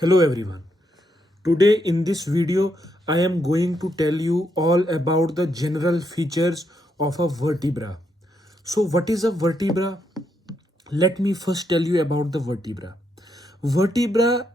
Hello everyone. Today in this video I am going to tell you all about the general features of a vertebra. So what is a vertebra? Let me first tell you about the vertebra. Vertebra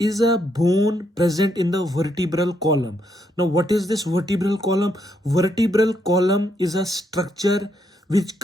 is a bone present in the vertebral column. Now what is this vertebral column? Vertebral column is a structure which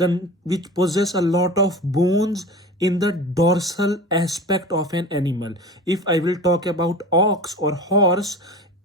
possess a lot of bones in the dorsal aspect of an animal. If I will talk about ox or horse,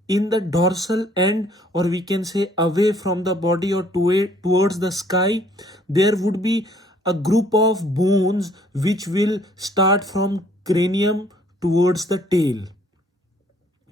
in the dorsal end, or we can say away from the body or towards the sky, there would be a group of bones which will start from cranium towards the tail,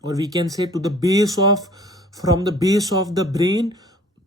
or we can say to the base of from the base of the brain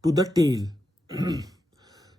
to the tail.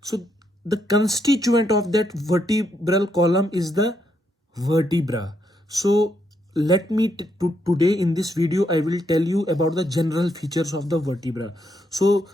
So the constituent of that vertebral column is the vertebra. So let me today in this video I will tell you about the general features of the vertebra. So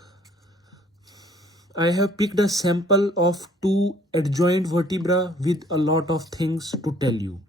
I have picked a sample of two adjoint vertebra with a lot of things to tell you.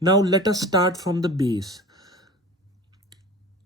Now let us start from the base.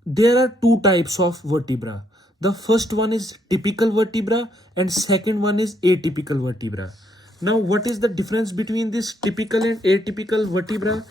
There are two types of vertebra. The first one is typical vertebra and second one is atypical vertebra. Now what is the difference between this typical and atypical vertebra?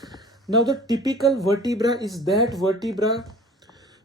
Now the typical vertebra is that vertebra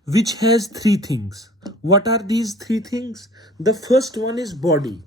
which has three things. What are these three things? The first one is body.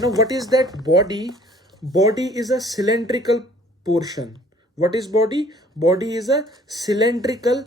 Now what is that body? Body is a cylindrical portion. What is body? Body is a cylindrical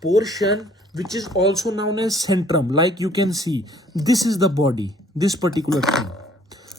portion which is also known as centrum. Like you can see, this is the body, this particular thing.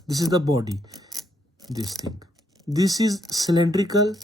This is the body, this thing. This is cylindrical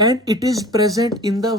and it is present in the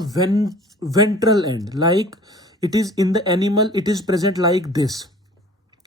ventral end. Like it is in the animal, it is present like this.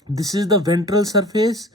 This is the ventral surface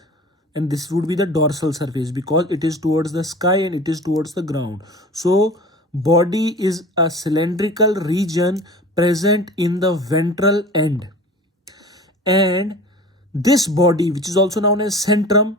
and this would be the dorsal surface because it is towards the sky and it is towards the ground. So body is a cylindrical region present in the ventral end, and this body, which is also known as centrum,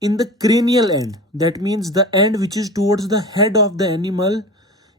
in the cranial end, that means the end which is towards the head of the animal,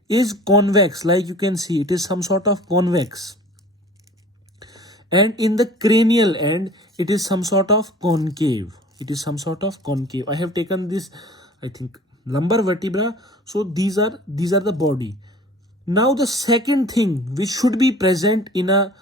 is convex. Like you can see, it is some sort of convex, and in the cranial end it is some sort of concave. It is some sort of concave. I have taken this, I think, lumbar vertebra. So these are the body. Now the second thing which should be present in a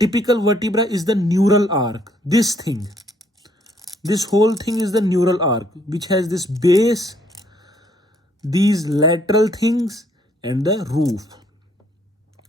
typical vertebra is the neural arc. This thing, this whole thing is the neural arc, which has this base, these lateral things and the roof.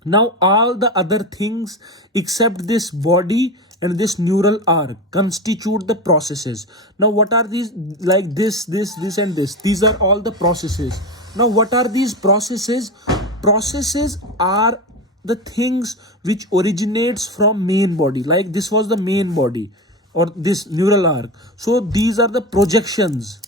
Now all the other things except this body and this neural arc constitute the processes. Now what are these? Like this and this. These are all the processes. Now what are these processes? Processes are the things which originates from main body. Like this was the main body or this neural arc. So these are the projections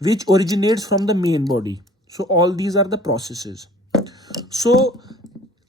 which originates from the main body. So all these are the processes. So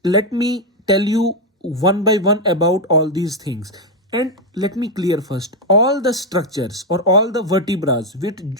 let me tell you one by one about all these things. And let me clear first, all the structures or all the vertebrae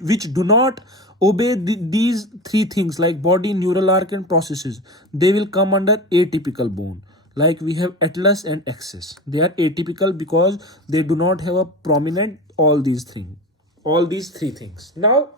which do not obey these three things like body, neural arc and processes, they will come under atypical bone. Like we have atlas and axis. They are atypical because they do not have a prominent all these three things. Now,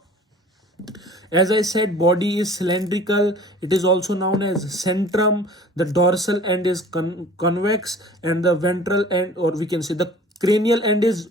as I said, body is cylindrical. It is also known as centrum. The dorsal end is convex and the ventral end, or we can say the cranial end, is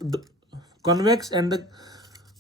convex and the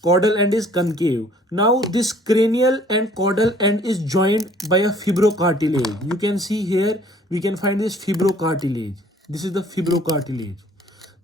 caudal end is concave. Now this cranial and caudal end is joined by a fibrocartilage. You can see here, we can find this fibrocartilage. This is the fibrocartilage.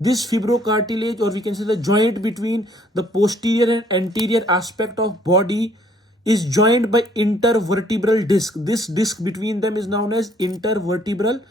This fibrocartilage, or we can say the joint between the posterior and anterior aspect of body, is joined by intervertebral disc. This disc between them is known as intervertebral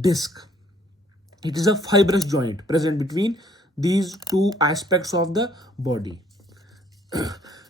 disc. It is a fibrous joint present between these two aspects of the body.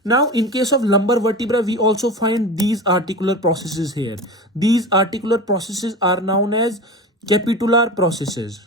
Now in case of lumbar vertebra, we also find these articular processes here. These articular processes are known as capitular processes.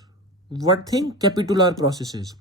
What thing? Capitular processes.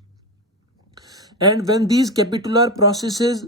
And when these capitular processes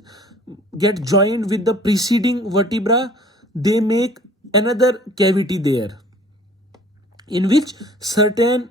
get joined with the preceding vertebra, they make another cavity there. in which certain,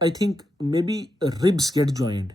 I think maybe ribs get joined.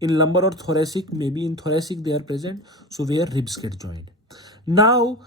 In lumbar or thoracic, maybe in thoracic they are present, so where ribs get joined. Now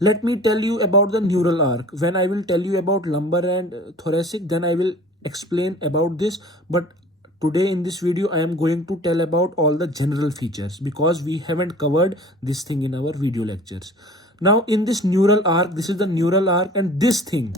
let me tell you about the neural arc. When I will tell you about lumbar and thoracic, then I will explain about this. But today in this video I am going to tell about all the general features, because we haven't covered this thing in our video lectures. Now in this neural arc, this is the neural arc, and this thing,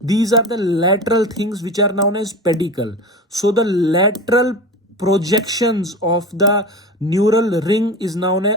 these are the lateral things which are known as pedicle. So the lateral projections of the neural ring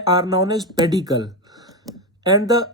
are known as pedicle, and the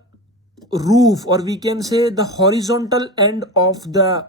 roof, or we can say the horizontal end of the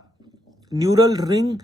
neural ring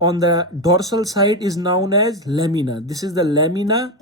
on the dorsal side is known as lamina. This is the lamina,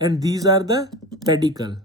and these are the pedicle.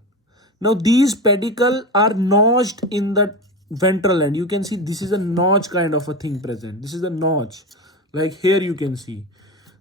Now these pedicle are notched in the ventral end. You can see this is a notch kind of a thing present. This is the notch, like here you can see.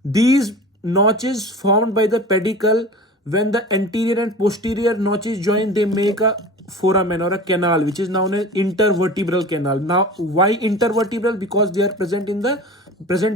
These notches formed by the pedicle, when the anterior and posterior notches join, they make a foramen or a canal, which is known as intervertebral canal. Now why intervertebral? Because they are present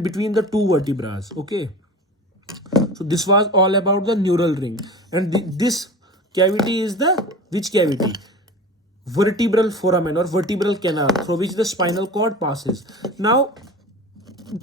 between the two vertebrae. Okay, so this was all about the neural ring, and this cavity is the which cavity? Vertebral foramen or vertebral canal, through which the spinal cord passes. Now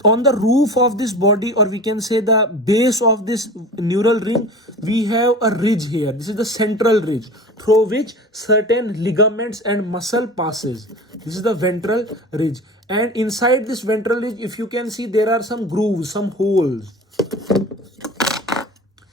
on the roof of this body, or we can say the base of this neural ring, we have a ridge here. This is the central ridge through which certain ligaments and muscle passes. This is the ventral ridge, and inside this ventral ridge, if you can see, there are some grooves, some holes.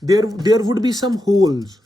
There would be some holes,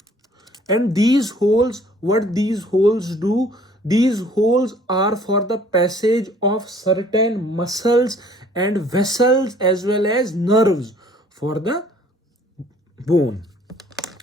and these holes, what these holes do, these holes are for the passage of certain muscles and vessels as well as nerves for the bone.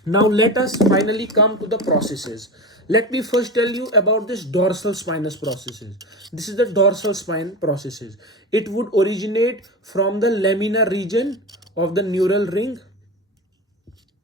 Now let us finally come to the processes. Let me first tell you about this dorsal spinous processes. This is the dorsal spine processes. It would originate from the lamina region of the neural ring.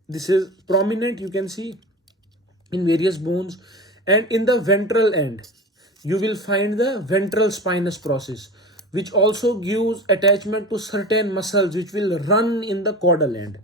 This is prominent, you can see, in various bones. And in the ventral end, you will find the ventral spinous process, which also gives attachment to certain muscles which will run in the caudal end.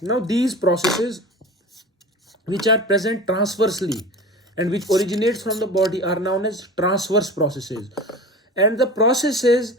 Now these processes, which are present transversely and which originates from the body, are known as transverse processes. And the processes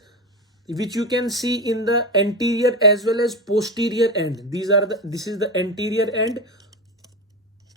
which you can see in the anterior as well as posterior end, this is the anterior end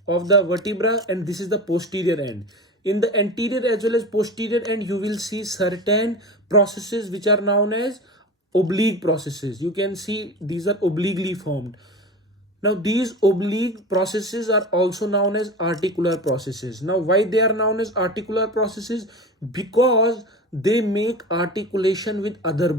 of the vertebra, and this is the posterior end. In the anterior as well as posterior end, you will see certain processes which are known as oblique processes. You can see these are obliquely formed. Now these oblique processes are also known as articular processes. Now why they are known as articular processes? Because they make articulation with other,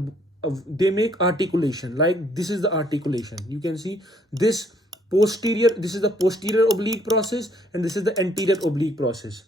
they make articulation, like this is the articulation. You can see this posterior, this is the posterior oblique process, and this is the anterior oblique process.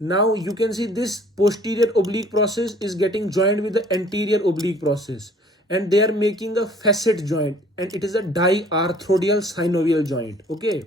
Now you can see this posterior oblique process is getting joined with the anterior oblique process, and they are making a facet joint, and it is a diarthrodial synovial joint. Okay,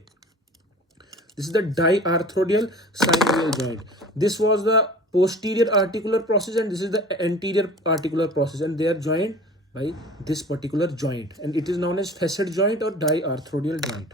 this is the diarthrodial synovial joint. This was the posterior articular process, and this is the anterior articular process, and they are joined by this particular joint, and it is known as facet joint or diarthrodial joint.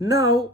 Now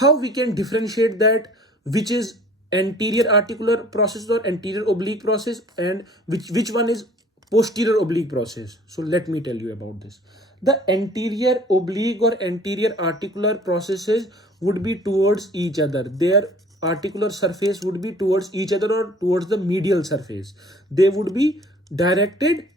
how we can differentiate that which is anterior articular process or anterior oblique process, and which one is posterior oblique process? So let me tell you about this. The anterior oblique or anterior articular processes would be towards each other. Their articular surface would be towards each other or towards the medial surface. They would be directed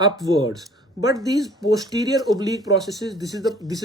upwards. But these posterior oblique processes, this is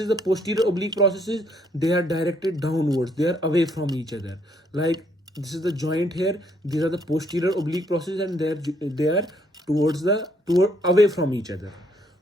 the posterior oblique processes, they are directed downwards. They are away from each other. Like this is the joint here. These are the posterior oblique processes, and they are toward away from each other.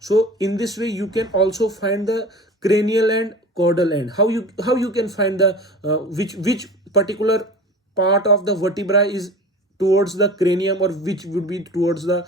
So in this way, you can also find the cranial and caudal end. How you can find the which particular part of the vertebra is towards the cranium, or which would be towards the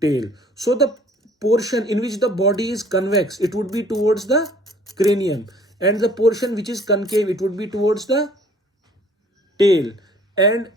tail. So the portion in which the body is convex, it would be towards the cranium, and the portion which is concave, it would be towards the tail. And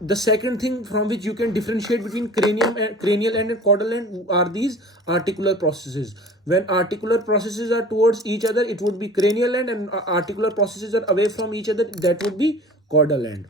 the second thing from which you can differentiate between cranial end and caudal end are these articular processes. When articular processes are towards each other, it would be cranial end, and articular processes are away from each other, that would be caudal end.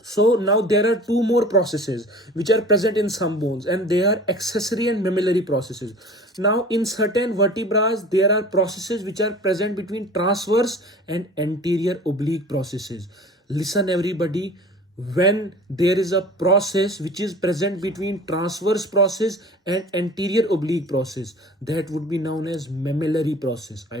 So now there are two more processes which are present in some bones, and they are accessory and mammillary processes. Now in certain vertebrae there are processes which are present between transverse and anterior oblique processes. Listen everybody, when there is a process which is present between transverse process and anterior oblique process, that would be known as mammillary process. I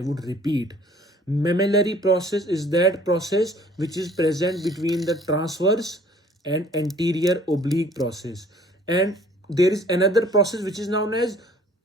would repeat, mammillary process is that process which is present between the transverse and anterior oblique process. And there is another process which is known as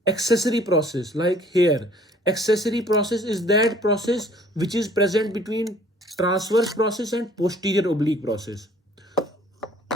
accessory process. Like here, accessory process is that process which is present between transverse process and posterior oblique process.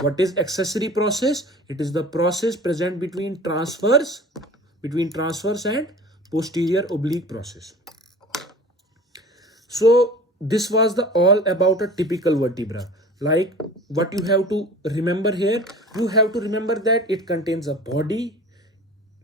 What is accessory process? It is the process present between transverse and posterior oblique process. So this was the all about a typical vertebra. Like what you have to remember here, you have to remember that it contains a body,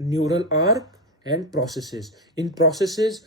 neural arc, and processes. In processes,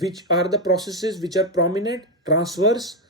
which are the processes which are prominent? Transverse,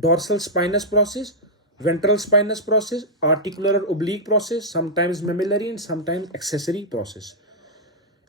dorsal spinous process, ventral spinous process, articular or oblique process, sometimes mammillary and sometimes accessory process.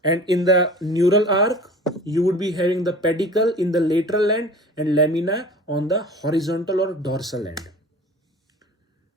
And in the neural arc, you would be having the pedicle in the lateral end and lamina on the horizontal or dorsal end.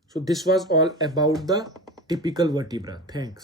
So this was all about the typical vertebra. Thanks.